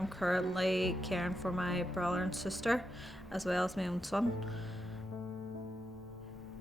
I'm currently caring for my brother and sister as well as my own son.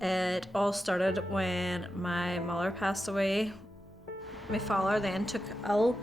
It all started when my mother passed away. My father then took ill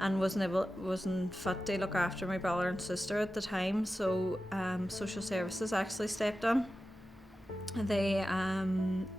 and wasn't fit to look after my brother and sister at the time, so social services actually stepped in. They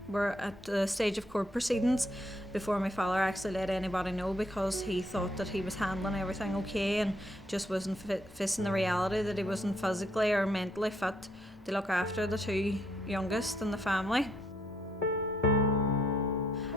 were at the stage of court proceedings before my father actually let anybody know, because he thought that he was handling everything okay and just wasn't facing the reality that he wasn't physically or mentally fit to look after the two youngest in the family.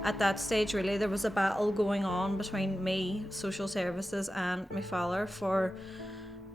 At that stage, really, there was a battle going on between me, social services, and my father for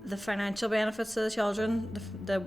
the financial benefits of the children, the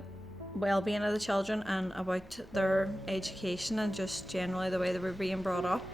well-being of the children, and about their education and just generally the way they were being brought up.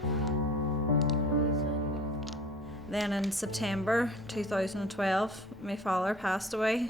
Then in September 2012, my father passed away.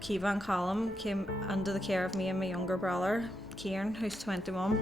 Kiva and Colin came under the care of me and my younger brother, Kiera, who's 21.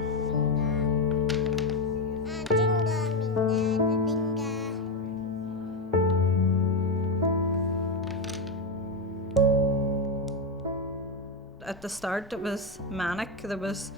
At the start it was manic. There was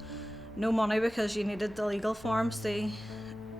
no money because you needed the legal forms to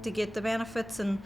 get the benefits, and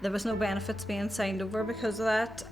there was no benefits being signed over because of that.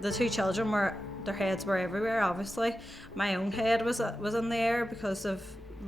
The two children their heads were everywhere, obviously. My own head was in the air because of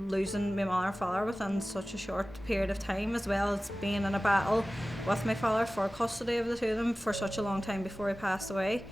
losing my mother and father within such a short period of time, as well as being in a battle with my father for custody of the two of them for such a long time before he passed away.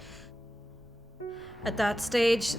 At that stage,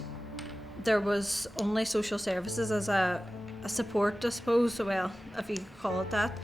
there was only social services as a support, I suppose, well, if you could call it that,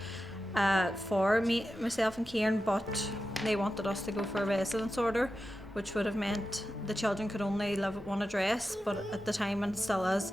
for myself and Kiera, but they wanted us to go for a residence order, which would have meant the children could only live at one address, but at the time, and still is,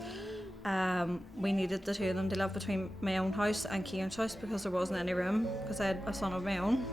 we needed the two of them to live between my own house and Kiera's house because there wasn't any room, because I had a son of my own.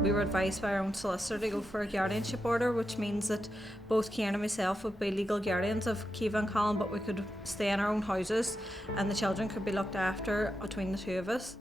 We were advised by our own solicitor to go for a guardianship order, which means that both Kiera and myself would be legal guardians of Kiva and Colin, but we could stay in our own houses and the children could be looked after between the two of us.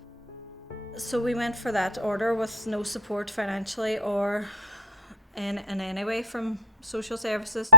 So we went for that order with no support financially or in any way from social services. I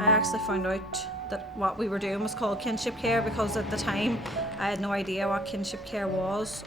actually found out that what we were doing was called Kinship Care, because at the time I had no idea what Kinship Care was.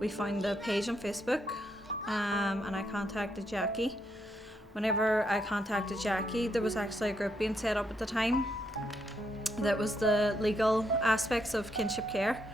We found the page on Facebook, and I contacted Jackie. Whenever I contacted Jackie, there was actually a group being set up at the time that was the legal aspects of Kinship Care.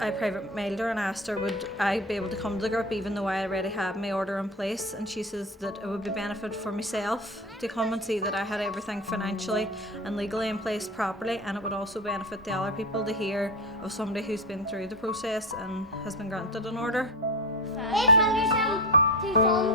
I private mailed her and asked her would I be able to come to the group even though I already had my order in place, and she says that it would be benefit for myself to come and see that I had everything financially and legally in place properly, and it would also benefit the other people to hear of somebody who's been through the process and has been granted an order.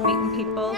Meeting people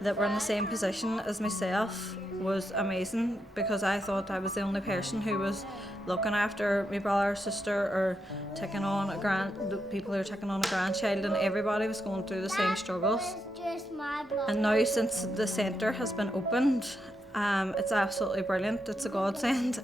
that were in the same position as myself was amazing, because I thought I was the only person who was looking after my brother or sister or taking on people who were taking on a grandchild, and everybody was going through the same struggles. And now since the centre has been opened, it's absolutely brilliant. It's a godsend.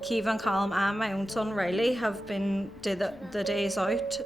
Kiva and Colin and my own son Riley have been the days out.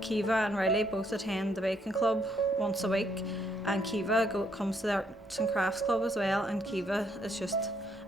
Kiva and Riley both attend the baking club once a week, and Kiva comes to the Arts and Crafts Club as well, and Kiva is just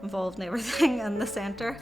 involved in everything in the centre.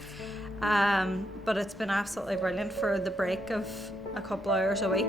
But it's been absolutely brilliant for the break of a couple hours a week.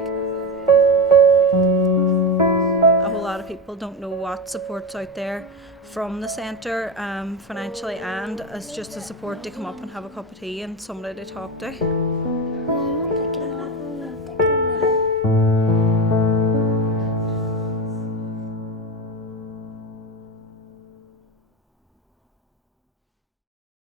A whole lot of people don't know what support's out there from the centre, financially and as just a support to come up and have a cup of tea and somebody to talk to.